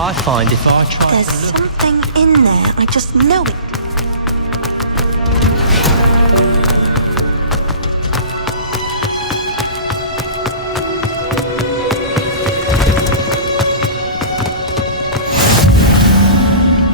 I find if I try There's to look... something in there. I just know it.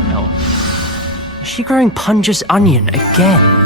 Hell. Is she growing Punja's onion again?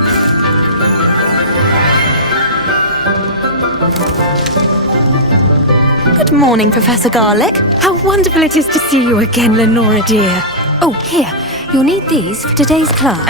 Good morning, Professor Garlick. How wonderful it is to see you again, Lenora dear. Oh, here, you'll need these for today's class.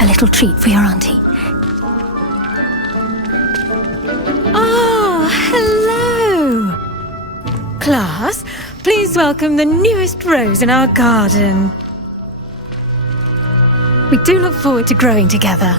A little treat for your auntie. Oh, hello. Class, please welcome the newest rose in our garden. We do look forward to growing together.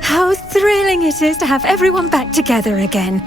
How thrilling it is to have everyone back together again.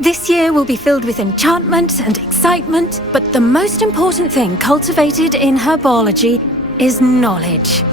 This year will be filled with enchantment and excitement, but the most important thing cultivated in herbology is knowledge.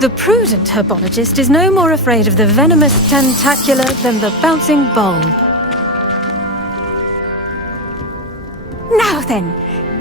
The prudent herbologist is no more afraid of the venomous tentacula than the bouncing bulb. Now then,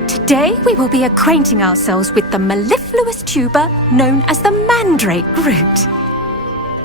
today we will be acquainting ourselves with the mellifluous tuber known as the mandrake root.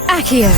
Accio.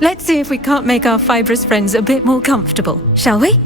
Let's see if we can't make our fibrous friends a bit more comfortable, shall we?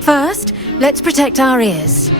First, let's protect our ears.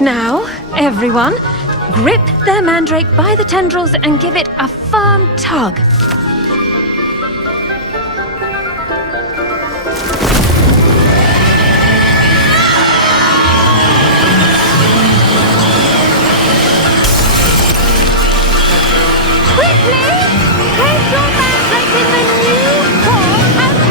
Now, everyone, grip their mandrake by the tendrils and give it a firm tug.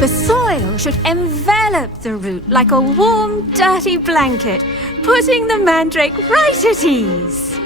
The soil should envelop the root like a warm, dirty blanket, putting the mandrake right at ease.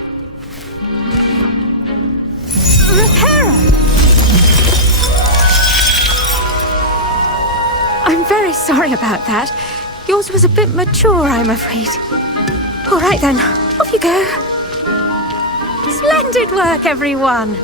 Reparo! I'm very sorry about that. Yours was a bit mature, I'm afraid. All right then, off you go. Splendid work, everyone!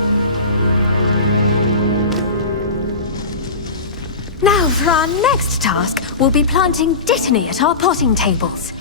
Now, for our next task, we'll be planting dittany at our potting tables.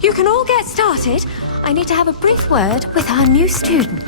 You can all get started. I need to have a brief word with our new student.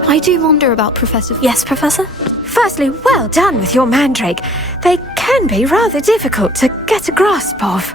I do wonder about Professor... Yes, Professor? Firstly, well done with your mandrake. They can be rather difficult to get a grasp of.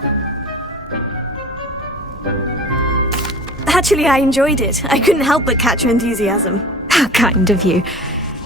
Actually, I enjoyed it. I couldn't help but catch your enthusiasm. How kind of you.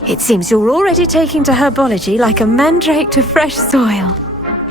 It seems you're already taking to herbology like a mandrake to fresh soil.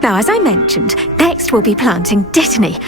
Now, as I mentioned, next we'll be planting dittany.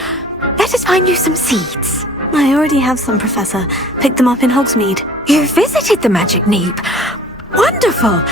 Let us find you some seeds. I already have some, Professor. Picked them up in Hogsmeade. You visited the Magic Neep. Wonderful!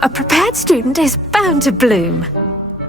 A prepared student is bound to bloom.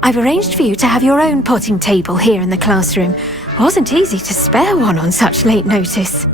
I've arranged for you to have your own potting table here in the classroom. Wasn't easy to spare one on such late notice.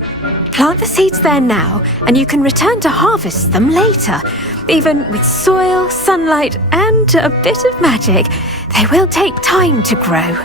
Plant the seeds there now, and you can return to harvest them later. Even with soil, sunlight, and a bit of magic, they will take time to grow.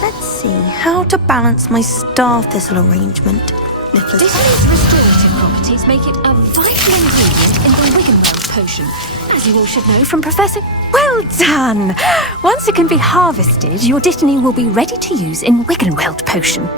Let's see how to balance my star thistle arrangement. Dittany's restorative properties make it a vital ingredient in the Wiggenweld potion, as you all should know from Professor... Well done! Once it can be harvested, your dittany will be ready to use in Wiggenweld potion.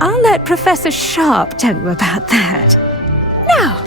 I'll let Professor Sharp tell you about that. Now,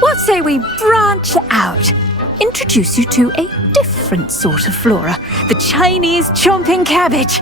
what say we branch out? Introduce you to a different sort of flora, the Chinese chomping cabbage.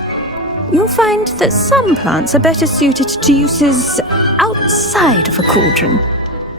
You'll find that some plants are better suited to uses outside of a cauldron.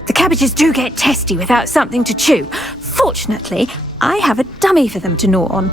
The cabbages do get testy without something to chew. Fortunately, I have a dummy for them to gnaw on.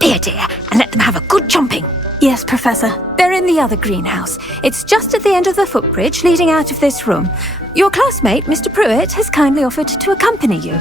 Here, dear, and let them have a good chomping. Yes, Professor. They're in the other greenhouse. It's just at the end of the footbridge leading out of this room. Your classmate, Mr. Pruitt, has kindly offered to accompany you.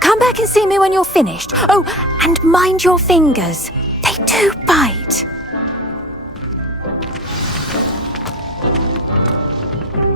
Come back and see me when you're finished. Oh, and mind your fingers. They do bite.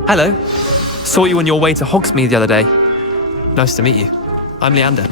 Hello. Saw you on your way to Hogsmeade the other day. Nice to meet you. I'm Leander.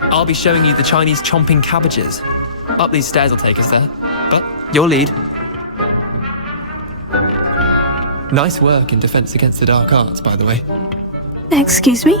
I'll be showing you the Chinese chomping cabbages. Up these stairs will take us there. But your lead. Nice work in Defense Against the Dark Arts, by the way. Excuse me?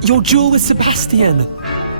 Your duel with Sebastian!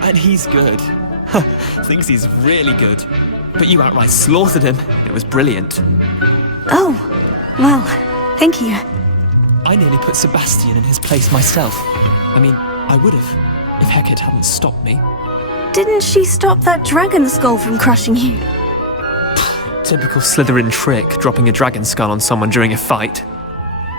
And he's good. Thinks he's really good. But you outright slaughtered him. It was brilliant. Oh, well, thank you. I nearly put Sebastian in his place myself. I mean, I would have, if Hecate hadn't stopped me. Didn't she stop that dragon skull from crushing you? Typical Slytherin trick, dropping a dragon skull on someone during a fight.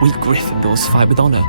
We Gryffindors fight with honor.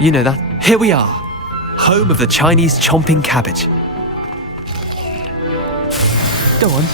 You know that. Here we are, home of the Chinese chomping cabbage. Go on,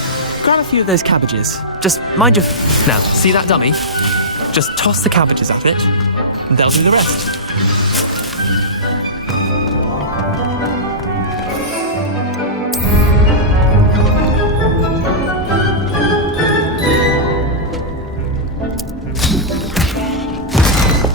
grab a few of those cabbages. Just mind your... Now, see that dummy? Just toss the cabbages at it, and they'll do the rest.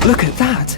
Look at that!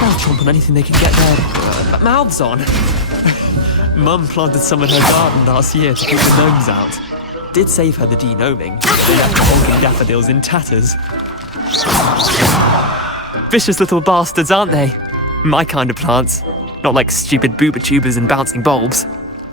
They'll chomp on anything they can get their mouths on. Mum planted some in her garden last year to keep the gnomes out. Did save her the de-gnoming. They left holding daffodils in tatters. Vicious little bastards, aren't they? My kind of plants. Not like stupid booba tubers and bouncing bulbs.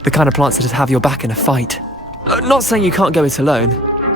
The kind of plants that'd have your back in a fight. Not saying you can't go it alone,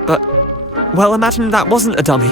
but... Well, imagine that wasn't a dummy.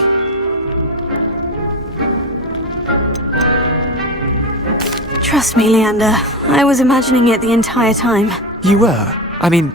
Trust me, Leander. I was imagining it the entire time. You were? I mean,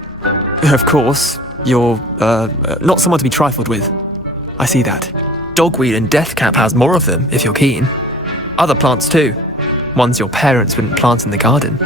of course, you're, not someone to be trifled with. I see that. Dogweed and Deathcap has more of them, if you're keen. Other plants too. Ones your parents wouldn't plant in the garden.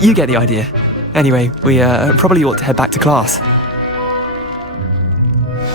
You get the idea. Anyway, we, probably ought to head back to class.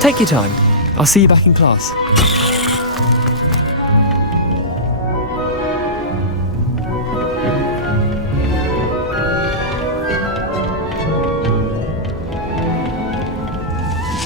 Take your time. I'll see you back in class.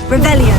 Revelio.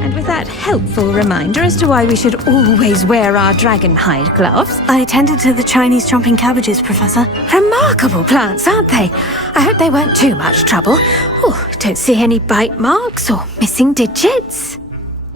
And with that helpful reminder as to why we should always wear our dragon hide gloves. I attended to the Chinese chomping cabbages, Professor. Remarkable plants, aren't they? I hope they weren't too much trouble. Oh, don't see any bite marks or missing digits.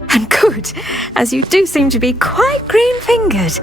And good, as you do seem to be quite green-fingered.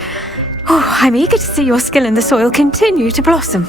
Oh, I'm eager to see your skill in the soil continue to blossom.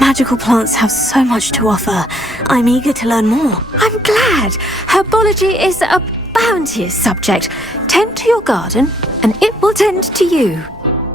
Magical plants have so much to offer. I'm eager to learn more. I'm glad. Herbology is a bounteous subject. Tend to your garden, and it will tend to you.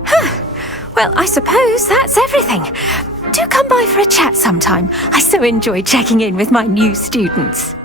Huh. Well, I suppose that's everything. Do come by for a chat sometime. I so enjoy checking in with my new students.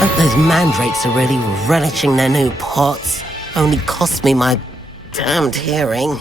But those mandrakes are really relishing their new pots. Only cost me my damned hearing.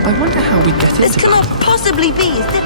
I wonder how we get This into cannot possibly be. Is this...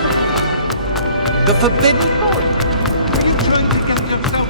The Forbidden Lord? Are you trying to get yourself...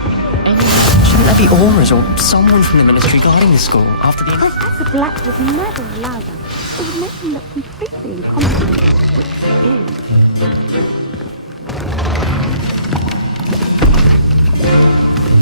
Shouldn't there be auras or someone from the ministry guarding the school after the... Professor Black would never allow them. It would make them look completely incompetent, which they do.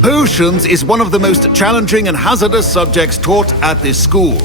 Potions is one of the most challenging and hazardous subjects taught at this school.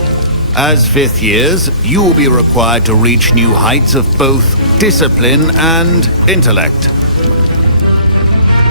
As fifth years, you will be required to reach new heights of both discipline and intellect.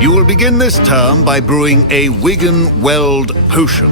You will begin this term by brewing a Wigan-Weld potion.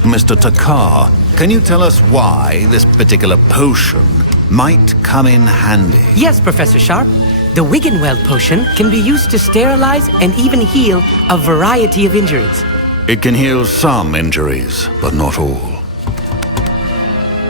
Mr. Takar, can you tell us why this particular potion might come in handy? Yes, Professor Sharp. The Wigan-Weld potion can be used to sterilize and even heal a variety of injuries. It can heal some injuries, but not all.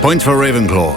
Points for Ravenclaw.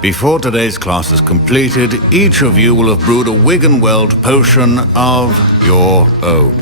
Before today's class is completed, each of you will have brewed a Wiggenweld potion of your own.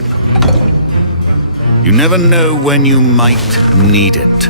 You never know when you might need it.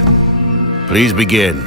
Please begin.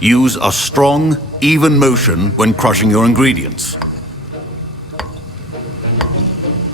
Use a strong, even motion when crushing your ingredients.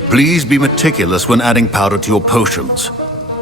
Please be meticulous when adding powder to your potions.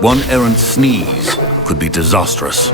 One errant sneeze could be disastrous.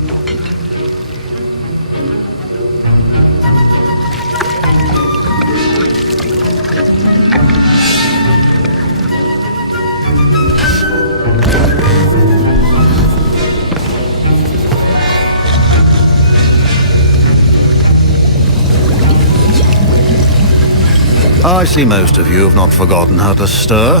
I see most of you have not forgotten how to stir.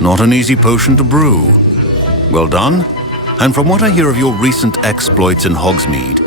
Not an easy potion to brew. Well done. And from what I hear of your recent exploits in Hogsmeade,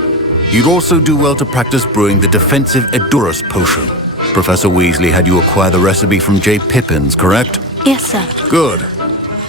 you'd also do well to practice brewing the defensive Edurus potion. Professor Weasley had you acquire the recipe from J. Pippins, correct? Yes, sir. Good.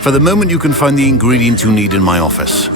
For the moment, you can find the ingredients you need in my office.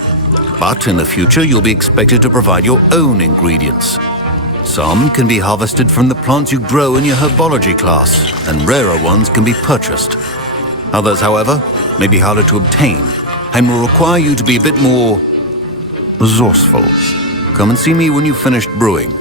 But in the future, you'll be expected to provide your own ingredients. Some can be harvested from the plants you grow in your herbology class, and rarer ones can be purchased. Others, however, may be harder to obtain, and will require you to be a bit more resourceful. Come and see me when you've finished brewing,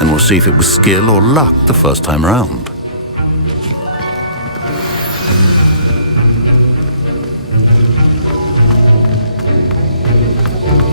and we'll see if it was skill or luck the first time round.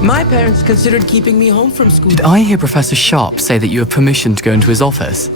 My parents considered keeping me home from school. Did I hear Professor Sharp say that you have permission to go into his office?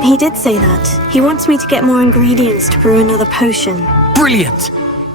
He did say that. He wants me to get more ingredients to brew another potion. Brilliant!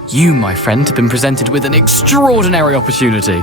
You, my friend, have been presented with an extraordinary opportunity.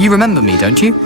You remember me, don't you?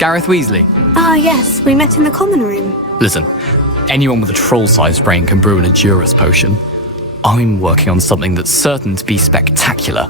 Gareth Weasley. Ah, yes, we met in the common room. Listen, anyone with a troll-sized brain can brew an Edurus potion. I'm working on something that's certain to be spectacular.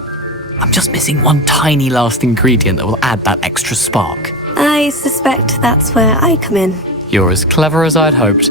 I'm just missing one tiny last ingredient that will add that extra spark. I suspect that's where I come in. You're as clever as I'd hoped.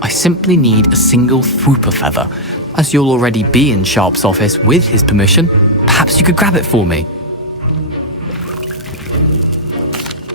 I simply need a single Fwooper feather. As you'll already be in Sharp's office with his permission, perhaps you could grab it for me.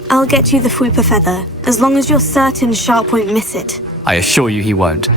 I'll get you the Fwooper feather, as long as you're certain Sharp won't miss it. I assure you he won't.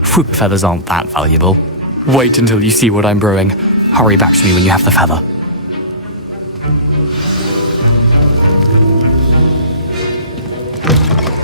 Fwooper feathers aren't that valuable. Wait until you see what I'm brewing. Hurry back to me when you have the feather.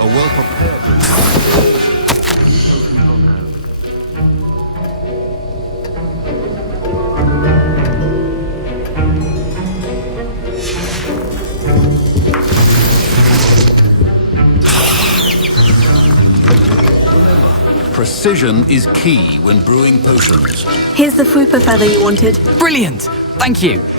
A well-prepared... Precision is key when brewing potions. Here's the Fwooper feather you wanted. Brilliant! Thank you!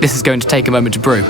This is going to take a moment to brew.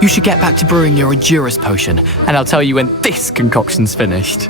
You should get back to brewing your Edurus potion, and I'll tell you when this concoction's finished.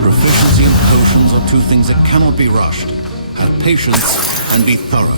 Proficiency in potions are two things that cannot be rushed. Have patience and be thorough.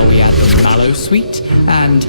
now we add the mallow sweet, and...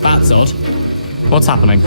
That's odd. What's happening?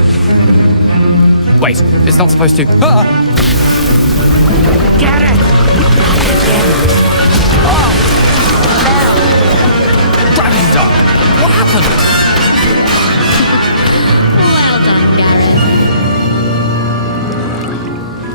Wait, it's not supposed to... Ah! Get it! Oh! Dragon's Dog! What happened? Well done,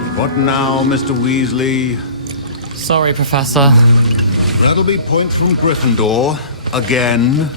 Gareth. What now, Mr. Weasley? Sorry, Professor. That'll be points from Gryffindor. Again.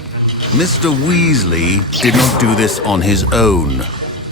Mr. Weasley did not do this on his own.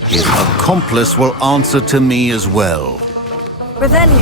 His accomplice will answer to me as well. Revelio.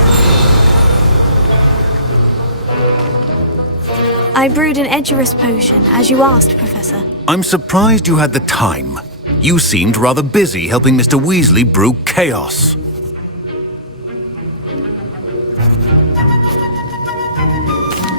I brewed an Edgerus potion, as you asked, Professor. I'm surprised you had the time. You seemed rather busy helping Mr. Weasley brew chaos.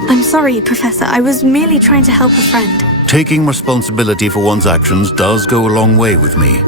I'm sorry, Professor. I was merely trying to help a friend. Taking responsibility for one's actions does go a long way with me.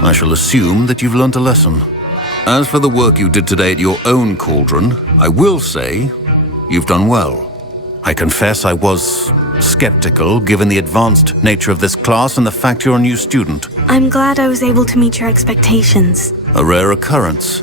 I shall assume that you've learnt a lesson. As for the work you did today at your own cauldron, I will say you've done well. I confess I was skeptical, given the advanced nature of this class and the fact you're a new student. I'm glad I was able to meet your expectations. A rare occurrence.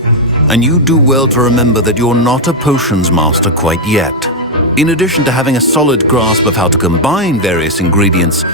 And you do well to remember that you're not a potions master quite yet. In addition to having a solid grasp of how to combine various ingredients,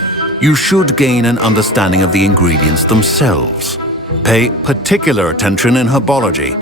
you should gain an understanding of the ingredients themselves. Pay particular attention in herbology.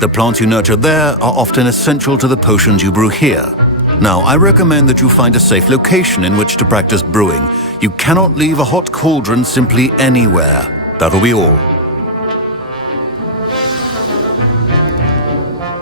The plants you nurture there are often essential to the potions you brew here. Now, I recommend that you find a safe location in which to practice brewing. You cannot leave a hot cauldron simply anywhere. That'll be all.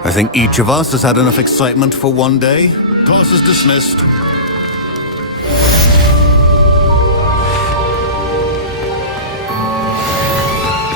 I think each of us has had enough excitement for one day. Class is dismissed.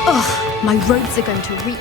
Ugh, my robes are going to reek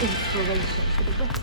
inspiration for the rest.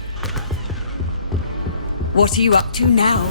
What are you up to now?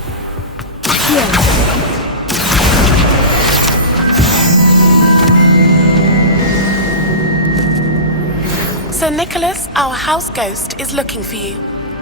Sir Nicholas, our house ghost, is looking for you.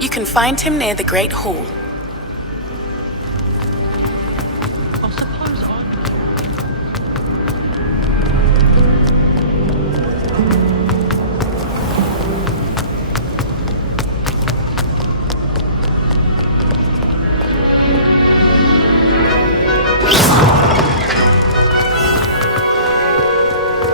You can find him near the Great Hall.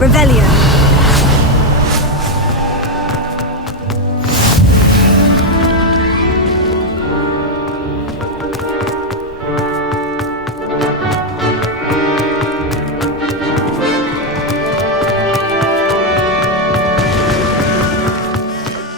Revelio.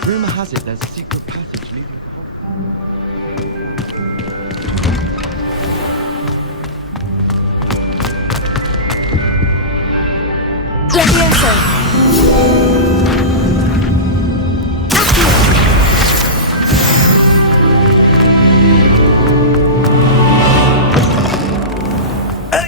Rumor has it there's a secret passage leading to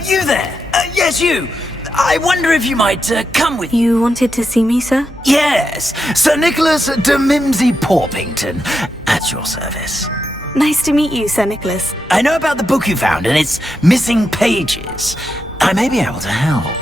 You there? Yes, you. I wonder if you might come with... You wanted to see me, sir? Yes, Sir Nicholas de Mimsy Porpington, at your service. Nice to meet you, Sir Nicholas. I know about the book you found and its missing pages. I may be able to help.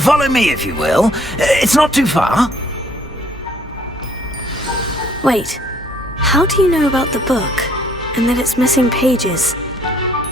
Follow me, if you will. It's not too far. Wait, how do you know about the book? And that it's missing pages?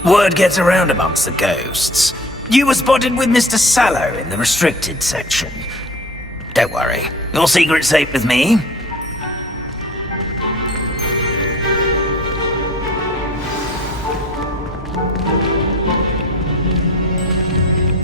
Word gets around amongst the ghosts. You were spotted with Mr. Sallow in the restricted section. Don't worry, your secret's safe with me.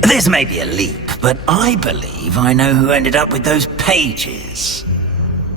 This may be a leap, but I believe I know who ended up with those pages.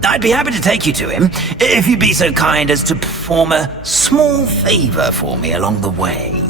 I'd be happy to take you to him, if you'd be so kind as to perform a small favor for me along the way.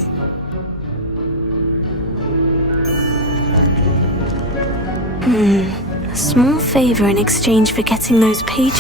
A small favor in exchange for getting those pages.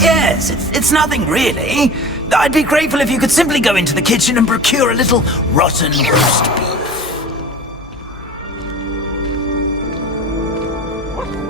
Yes, it's nothing really. I'd be grateful if you could simply go into the kitchen and procure a little rotten roast beef.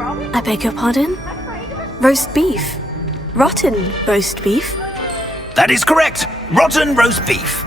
I beg your pardon? Roast beef? Rotten roast beef? That is correct. Rotten roast beef.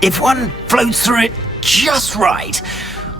If one floats through it just right,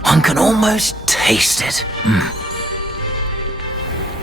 one can almost taste it.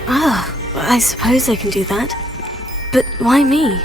Ah, I suppose I can do that. But why me?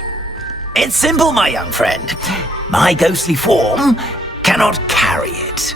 It's simple, my young friend. My ghostly form cannot carry it.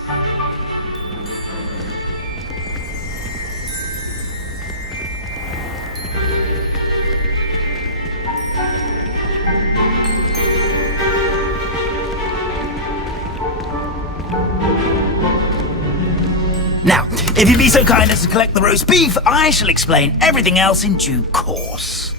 Now, if you'd be so kind as to collect the roast beef, I shall explain everything else in due course.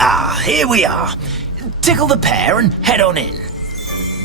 Ah, here we are. Tickle the pear and head on in.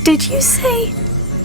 Did you say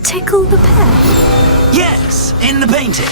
tickle the pear? Yes, in the painting.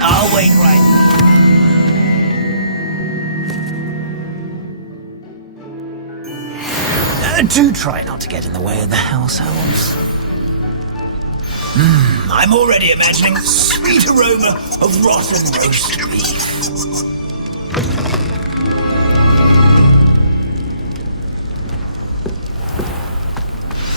I'll wait right there. Do try not to get in the way of the house elves. I'm already imagining the sweet aroma of rotten roast beef.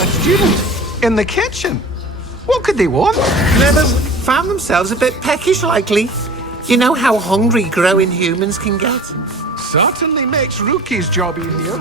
A student in the kitchen. What could they want? Never found themselves a bit peckish likely. You know how hungry growing humans can get. Certainly makes Rookie's job easier.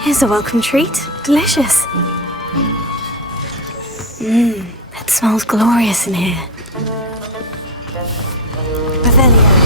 Here's a welcome treat. Delicious. It smells glorious in here. Revelio.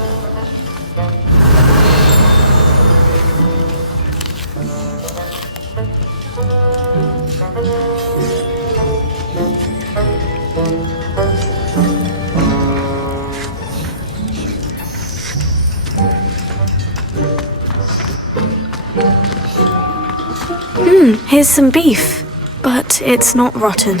Here's some beef, but it's not rotten.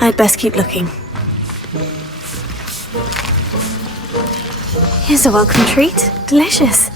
I'd best keep looking. Here's a welcome treat. Delicious.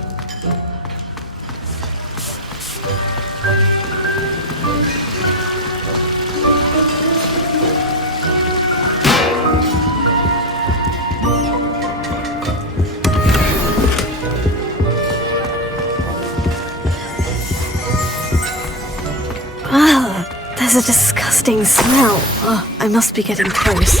There's a disgusting smell. Oh, I must be getting close.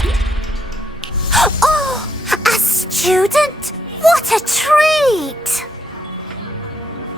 Oh, a student? What a treat!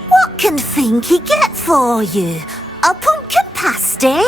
What can Finky get for you? A pumpkin pasty?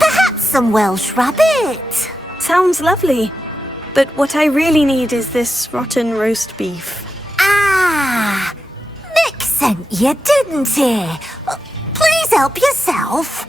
Perhaps some Welsh rabbit? Sounds lovely. But what I really need is this rotten roast beef. Ah, Nick sent you, didn't he? Please help yourself.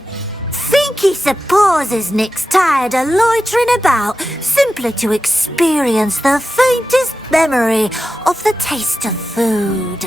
Finky supposes Nick's tired of loitering about simply to experience the faintest memory of the taste of food.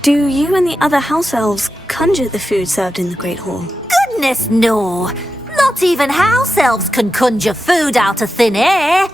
Do you and the other house elves conjure the food served in the Great Hall? Goodness, no. Not even house elves can conjure food out of thin air.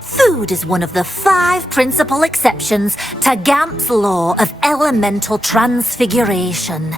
Food is one of the 5 principal exceptions to Gamp's law of elemental transfiguration.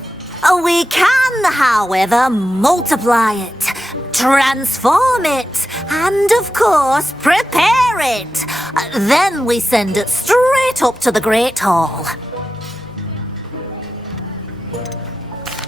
We can, however, multiply it, transform it, and, of course, prepare it. Then we send it straight up to the Great Hall.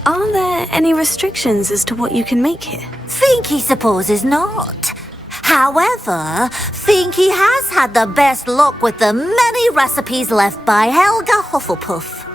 Are there any restrictions as to what you can make here? Finky supposes not. However, Finky has had the best luck with the many recipes left by Helga Hufflepuff.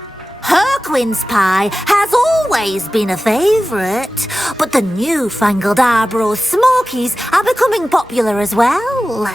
Her quince pie has always been a favourite, but the newfangled Arborough Smokies are becoming popular as well.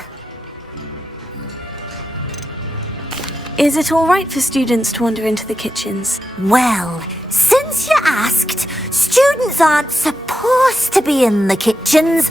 Is it all right for students to wander into the kitchens? Well, since you asked, students aren't supposed to be in the kitchens,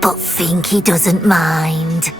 but Finky doesn't mind.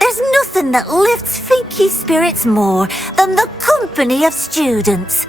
There's nothing that lifts Finky's spirits more than the company of students.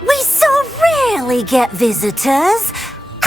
We so rarely get visitors,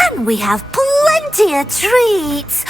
and we have plenty of treats.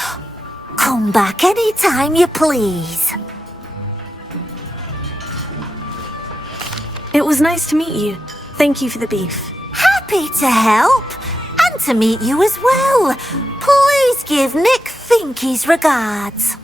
Come back any time you please. It was nice to meet you. Thank you for the beef. Happy to help, and to meet you as well. Please give Nick Finky's regards.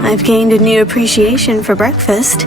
I've gained a new appreciation for breakfast.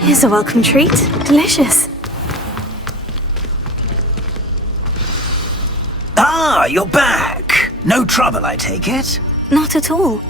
Here's a welcome treat. Delicious. Ah, you're back. No trouble, I take it? Not at all.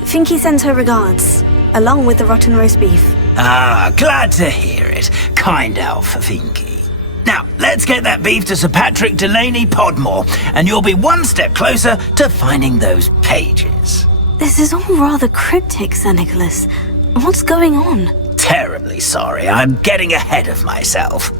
Finky sends her regards, along with the rotten roast beef. Ah, glad to hear it. Kind elf, Finky. Now, let's get that beef to Sir Patrick Delaney Podmore, and you'll be one step closer to finding those pages. This is all rather cryptic, Sir Nicholas. What's going on? Terribly sorry, I'm getting ahead of myself.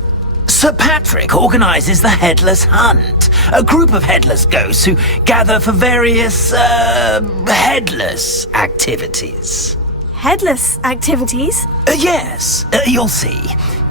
Sir Patrick organises the Headless Hunt, a group of headless ghosts who gather for various, headless activities. Headless activities? Yes, you'll see.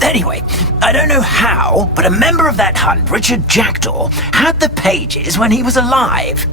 Anyway, I don't know how, but a member of that hunt, Richard Jackdaw, had the pages when he was alive.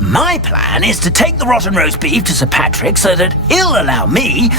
My plan is to take the rotten roast beef to Sir Patrick so that he'll allow me,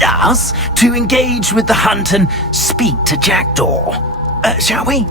us, to engage with the hunt and speak to Jackdaw. Shall we?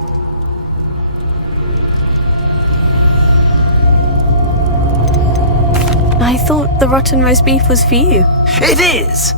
I thought the rotten roast beef was for you. It is,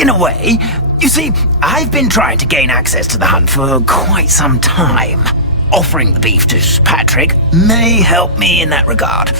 in a way. You see, I've been trying to gain access to the hunt for quite some time. Offering the beef to Sir Patrick may help me in that regard.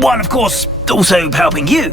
While, of course, also helping you.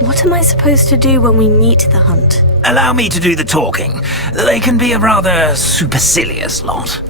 What am I supposed to do when we meet the hunt? Allow me to do the talking. They can be a rather supercilious lot.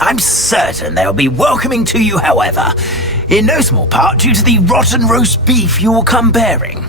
I'm certain they'll be welcoming to you, however, in no small part due to the rotten roast beef you will come bearing.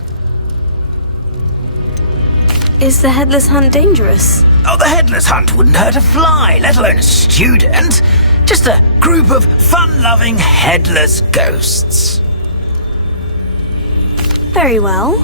Is the Headless Hunt dangerous? Oh, the Headless Hunt wouldn't hurt a fly, let alone a student. Just a group of fun-loving headless ghosts. Very well.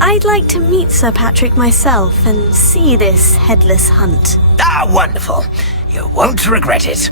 I'd like to meet Sir Patrick myself and see this Headless Hunt. Ah, wonderful. You won't regret it.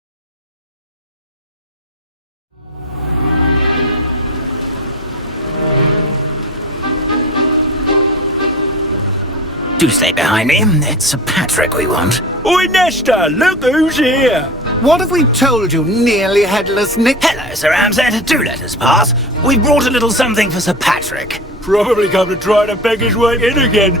Do stay behind me. It's Sir Patrick we want. Oi, Nesta, look who's here. What have we told you, nearly headless Nick? Hello, Sir Ramsay. Do let us pass. We brought a little something for Sir Patrick. Probably come to try to beg his way in again.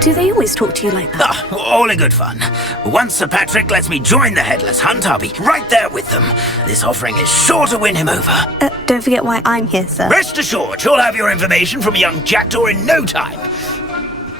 Do they always talk to you like that? Ah, all in good fun. Once Sir Patrick lets me join the Headless Hunt, I'll be right there with them. This offering is sure to win him over. Don't forget why I'm here, sir. Rest assured, you'll have your information from young Jackdaw in no time.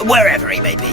Wherever he may be.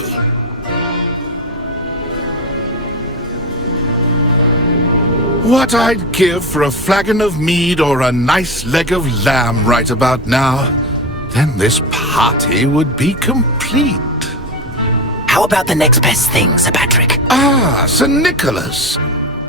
What I'd give for a flagon of mead or a nice leg of lamb right about now. Then this party would be complete. How about the next best thing, Sir Patrick? Ah, Sir Nicholas.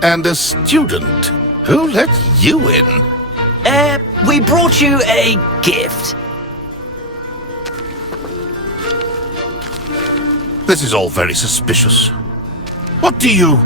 And a student. Who let you in? We brought you a gift. This is all very suspicious. What do you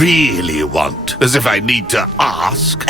really want? As if I need to ask.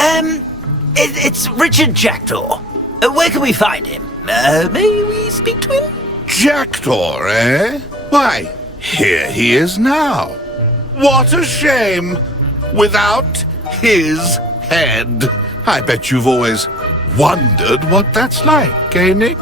It's Richard Jackdaw. Where can we find him? May we speak to him? Jackdaw, eh? Why, here he is now. What a shame. Without his head. I bet you've always wondered what that's like, eh, Nick?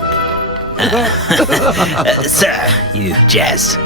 Sir, you jest.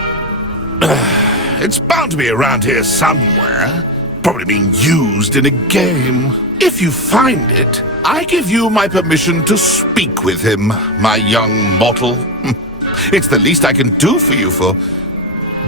It's bound to be around here somewhere. Probably being used in a game. If you find it, I give you my permission to speak with him, my young mortal. It's the least I can do for you for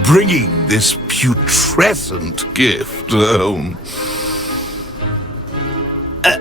bringing this putrescent gift home.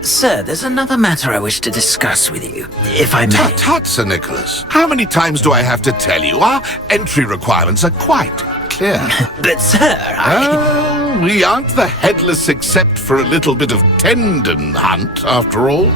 Sir, there's another matter I wish to discuss with you, if I may. Tut, Sir Nicholas. How many times do I have to tell you? Our entry requirements are quite clear. But, sir, we aren't the headless except for a little bit of tendon hunt, after all.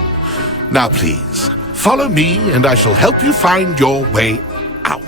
Now, please, follow me and I shall help you find your way out.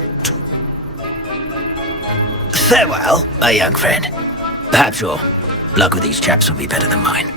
Farewell, my young friend. Perhaps your luck with these chaps will be better than mine.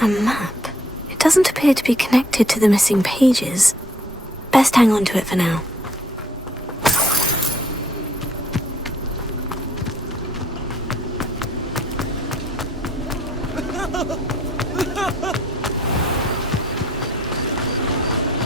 A map. It doesn't appear to be connected to the missing pages. Best hang on to it for now.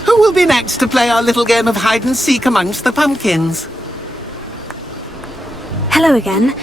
Who will be next to play our little game of hide and seek amongst the pumpkins? Hello again.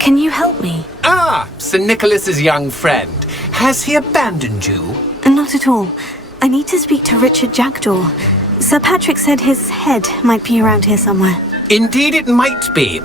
Can you help me? Ah, Sir Nicholas's young friend. Has he abandoned you? Not at all. I need to speak to Richard Jackdaw. Sir Patrick said his head might be around here somewhere. Indeed it might be.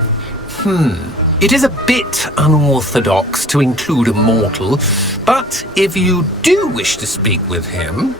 It is a bit unorthodox to include a mortal, but if you do wish to speak with him,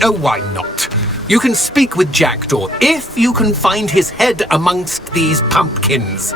oh, why not? You can speak with Jackdaw if you can find his head amongst these pumpkins.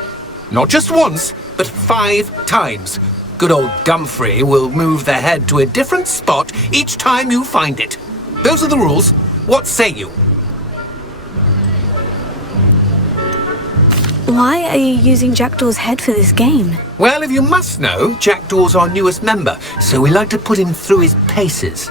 Not just once, but 5 times. Good old Gumfrey will move the head to a different spot each time you find it. Those are the rules. What say you? Why are you using Jackdaw's head for this game? Well, if you must know, Jackdaw's our newest member, so we like to put him through his paces.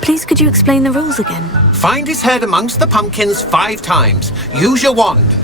Please could you explain the rules again? Find his head amongst the pumpkins 5 times. Use your wand.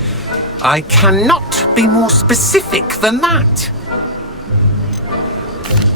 I cannot be more specific than that.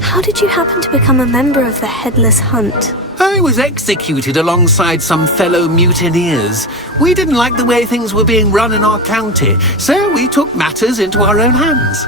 How did you happen to become a member of the Headless Hunt? I was executed alongside some fellow mutineers. We didn't like the way things were being run in our county, so we took matters into our own hands.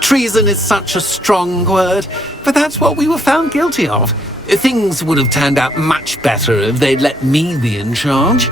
Treason is such a strong word, but that's what we were found guilty of. Things would have turned out much better if they'd let me be in charge.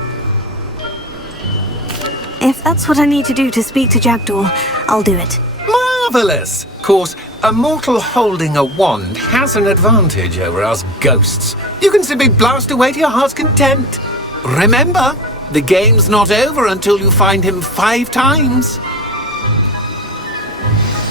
If that's what I need to do to speak to Jackdaw, I'll do it. Marvellous! Of course, a mortal holding a wand has an advantage over us ghosts. You can simply blast away to your heart's content. Remember, the game's not over until you find him 5 times.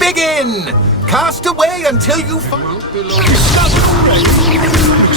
Begin! Cast away until you find... Looks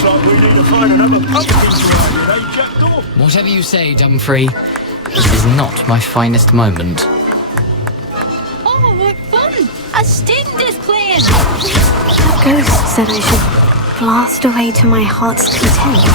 like we need to find another pumpkin to hide in, eh, Jackdaw? Whatever you say, Dumfrey. This is not my finest moment. Oh, what fun! A sting displaying! Ghost said I should blast away to my heart's content.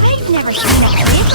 I've never seen a kid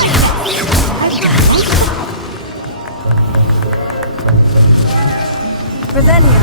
like this. Revelio.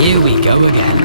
Here we go again.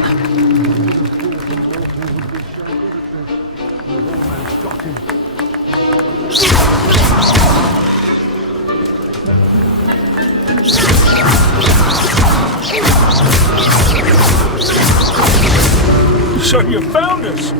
So you found us.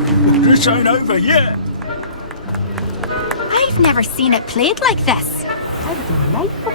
This ain't over yet. I've never seen it played like this. How delightful.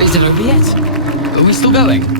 Is it over yet? Are we still going? Who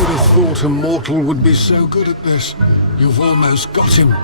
would have thought a mortal would be so good at this? You've almost got him.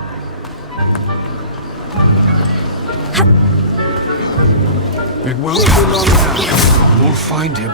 It won't be long now. You'll find him.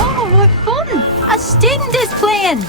Oh, what fun! A student is playing!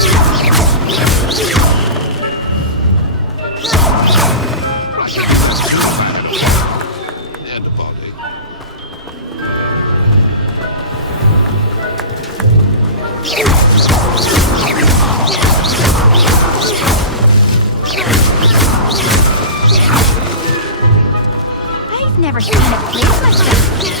I've never seen a place like this.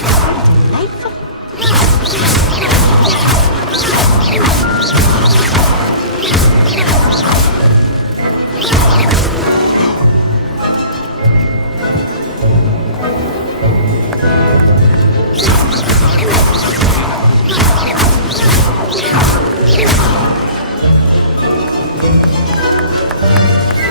Delightful.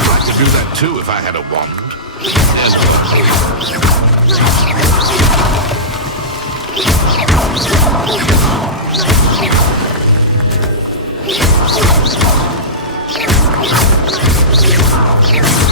I could do that too if I had a wand.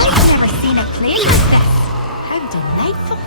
I've never seen a place like this. How delightful.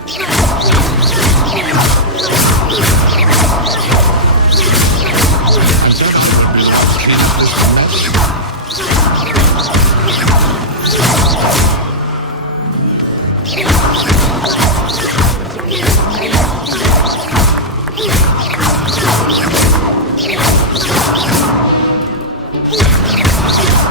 And then I would be the one to clean up this mess.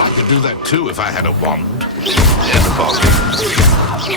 I could do that too if I had a wand and a bottle.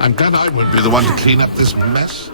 I'm glad I would be the one to clean up this mess.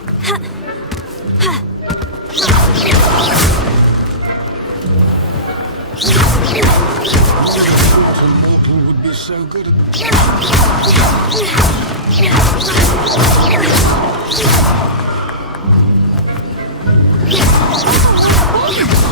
A mortal would be so good at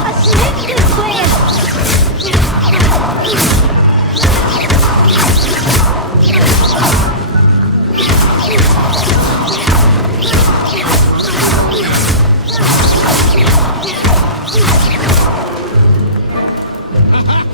A student is playing!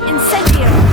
Incendiary!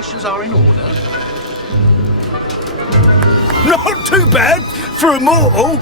preparations are in order? Not too bad for a mortal.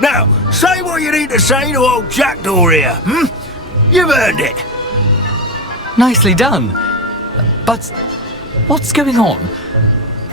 Now, say what you need to say to old Jackdaw here, You've earned it. Nicely done. But what's going on?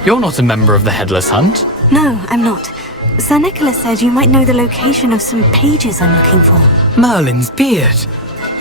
You're not a member of the Headless Hunt. No, I'm not. Sir Nicholas said you might know the location of some pages I'm looking for. Merlin's beard.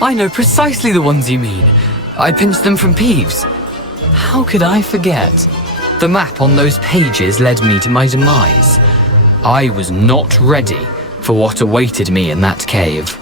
I know precisely the ones you mean. I pinched them from Peeves. How could I forget? The map on those pages led me to my demise. I was not ready for what awaited me in that cave.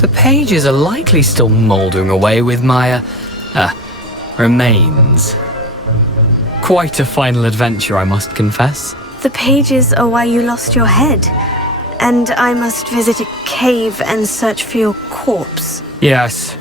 The pages are likely still mouldering away with my, remains. Quite a final adventure, I must confess. The pages are why you lost your head. And I must visit a cave and search for your corpse. Yes.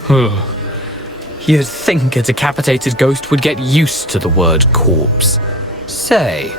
You'd think a decapitated ghost would get used to the word corpse. Say,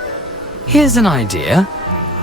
here's an idea.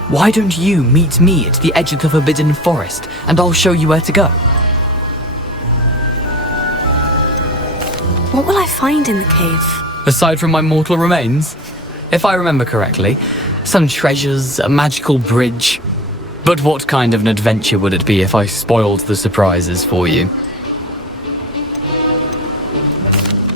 Why don't you meet me at the edge of the Forbidden Forest, and I'll show you where to go? What will I find in the cave? Aside from my mortal remains? If I remember correctly, some treasures, a magical bridge. But what kind of an adventure would it be if I spoiled the surprises for you?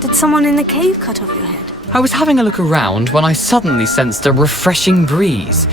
Did someone in the cave cut off your head? I was having a look around when I suddenly sensed a refreshing breeze,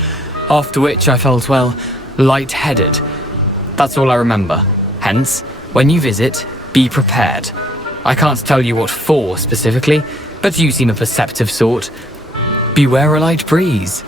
after which I felt, well, lightheaded. That's all I remember. Hence, when you visit, be prepared. I can't tell you what for specifically, but you seem a perceptive sort. Beware a light breeze.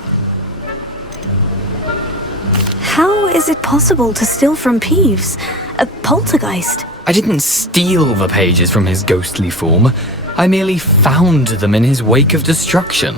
How is it possible to steal from Peeves? A poltergeist? I didn't steal the pages from his ghostly form. I merely found them in his wake of destruction.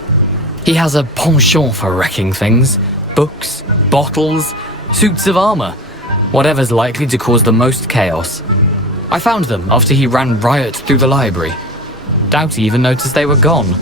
He has a penchant for wrecking things. Books, bottles, suits of armor. Whatever's likely to cause the most chaos. I found them after he ran riot through the library. Doubt he even noticed they were gone.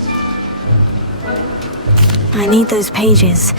I need those pages,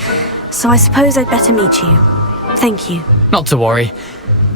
so I suppose I'd better meet you. Thank you. Not to worry.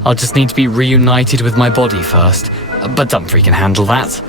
I'll just need to be reunited with my body first. But Dumfries can handle that.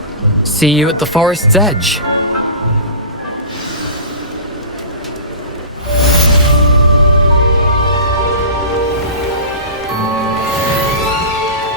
See you at the forest's edge.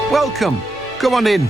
Welcome. Come on in.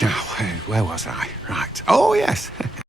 Now, where was I? Right. Oh, yes.